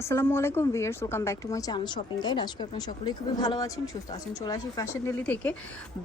আসসালামু আলাইকুম viewers, welcome back to my channel shopping guide. আজকে আপনারা সকলেই খুবই ভালো আছেন, সুস্থ আছেন। চলে আসি ফ্যাশন ডেলি থেকে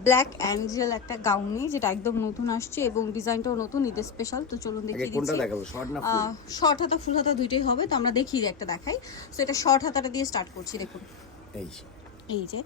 ব্ল্যাক অ্যাঞ্জেল একটা গাউন নিয়ে, যেটা একদম নতুন আসছে এবং ডিজাইনটাও নতুন, ঈদের স্পেশাল। তো চলুন দেখিয়ে দিচ্ছি। শর্ট হাতা ফুল হাতা দুইটাই হবে, তো আমরা দেখিয়ে একটা দেখাই। সো এটা শর্ট হাতাটা দিয়ে স্টার্ট করছি। দেখুন এই যে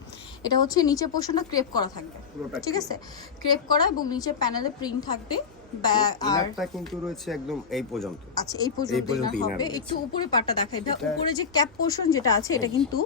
এটা হচ্ছে নিচে পোর্শনটা ক্রেপ করা থাকবে, ঠিক আছে, ক্রেপ করা এবং নিচে প্যানেলে প্রিন্ট থাকবে। ইনারটা কিন্তু রয়েছে একদম এই পর্যন্ত। আচ্ছা, এই পর্যন্ত হবে। একটু উপরে পাটটা দেখাই দাও। উপরে যে ক্যাপ পোরশন যেটা আছে, এটা কিন্তু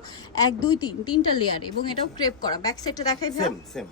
1 2 3 তিনটা লেয়ার এবং এটাও ক্রেপ করা। ব্যাক সাইডটা দেখাই দাও। Same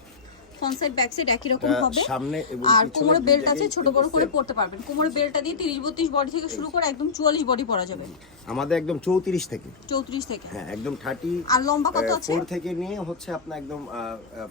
front side back side একই রকম হবে। সামনে এবং আর কোমরে বেল্ট আছে, ছোট বড় করে পড়তে পারবেন। কোমরে বেল্টটা দিয়ে 30 32 বডি থেকে শুরু করে একদম 44 বডি পরা যাবে। আমাদের একদম 34 থেকে 34 থেকে, হ্যাঁ একদম 30। আর লম্বা কত আছে? 4 থেকে নিয়ে হচ্ছে আপনার একদম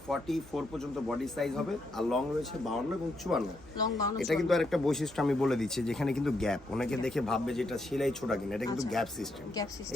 44 পর্যন্ত বডি সাইজ হবে। আর লং রয়েছে 52 এবং 54। লং 52। এটা কিন্তু আরেকটা বৈশিষ্ট্য আমি বলে দিচ্ছি, যেখানে কিন্তু গ্যাপ, অনেকে দেখে ভাববে যে এটা সেলাই ছোটা কিনা, এটা কিন্তু গ্যাপ সিস্টেম।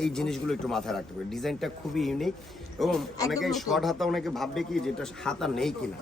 এই জিনিসগুলো একটু মাথায় রাখতে হবে। ডিজাইনটা খুবই ইউনিক এবং অনেকে শর্ট হাতা, অনেকে ভাববে কি যেটা হাতা নেই কিনা।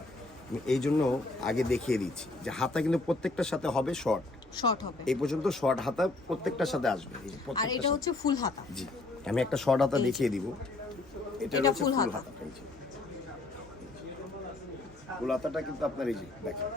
আমি এই জন্য আগে দেখিয়ে দিচ্ছি যে হাতা কিন্তু প্রত্যেকটার সাথে হবে শর্ট হবে। এই পর্যন্ত শর্ট হাতা প্রত্যেকটার সাথে আসবে। আর এটা হচ্ছে ফুল হাতা। জি, আমি একটা শর্ট হাতা দেখিয়ে দিব। এটা হচ্ছে ফুল হাতা। ফুল হাতাটা কিন্তু আপনার এই যে দেখেন,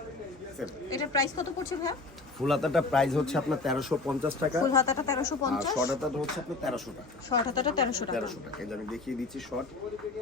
এটা প্রাইস কত পড়ছে ভাইয়া? ফুল হাতাটা প্রাইস হচ্ছে আপনার 1350 টাকা। ফুল হাতাটা 1350। আর শর্ট হাতাটা হচ্ছে আপনার 1300 টাকা। শর্ট হাতাটা 1300 টাকা। 1300 টাকা। এই যে আমি দেখিয়ে দিচ্ছি শর্ট।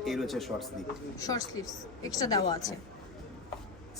এই রয়েছে short sleeve. Short sleeves extra দেওয়া আছে।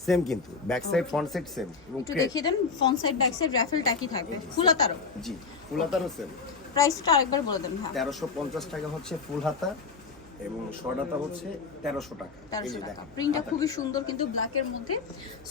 সেম কিন্তু back side front side same. এবং একটু দেখিয়ে দেন। ফ্রন্ট সাইড ব্যাক সাইড রাফেলটা কি থাকবে? ফুল হাতারও? জি, ফুল হাতারও সেম। প্রাইসটা আরেকবার বলে দেন ভাই। 1350 টাকা হচ্ছে ফুল হাতা এবং শর্ট হাতা হচ্ছে 1300 টাকা। 1300 টাকা। প্রিন্টটা খুবই সুন্দর কিন্তু ব্ল্যাক এর মধ্যে।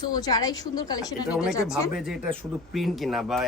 সো যারা এই সুন্দর কালেকশনটা এটা নিতে অনেকে যাচ্ছেন, ভাববে যে এটা শুধু প্রিন্ট কিনা বা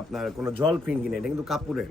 আপনার কোনো জল প্রিন্ট কিনা, এটা কিন্তু কাপড়ের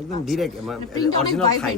একদম ডিরেক্ট অরিজিনাল থাই।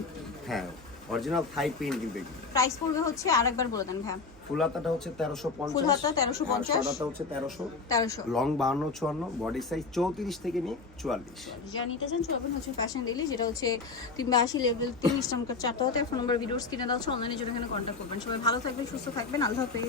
হ্যাঁ, অরিজিনাল থাই প্রিন্ট কিন্তু। প্রাইস পড়বে হচ্ছে আরেকবার বলে দেন ভাই। ফুল হাতাটা হচ্ছে 1350। ফুল হাতা 1350। শর্ট হাতা হচ্ছে 1300। লং 52 54, বডি সাইজ 34 থেকে নিয়ে 44। যারা নিতে চান চলবেন হচ্ছে ফ্যাশন ডেইলি, যেটা হচ্ছে 382 লেভেল 3 ইস্টার্ন কার্ড 4 হতে। ফোন নাম্বার ভিডিওস কিনে দেওয়া হচ্ছে। অনলাইনে জন্য এখানে কন্ট্যাক্ট করবেন। সবাই ভালো থাকবেন, সুস্থ থাকবেন। আল্লাহ হাফেজ।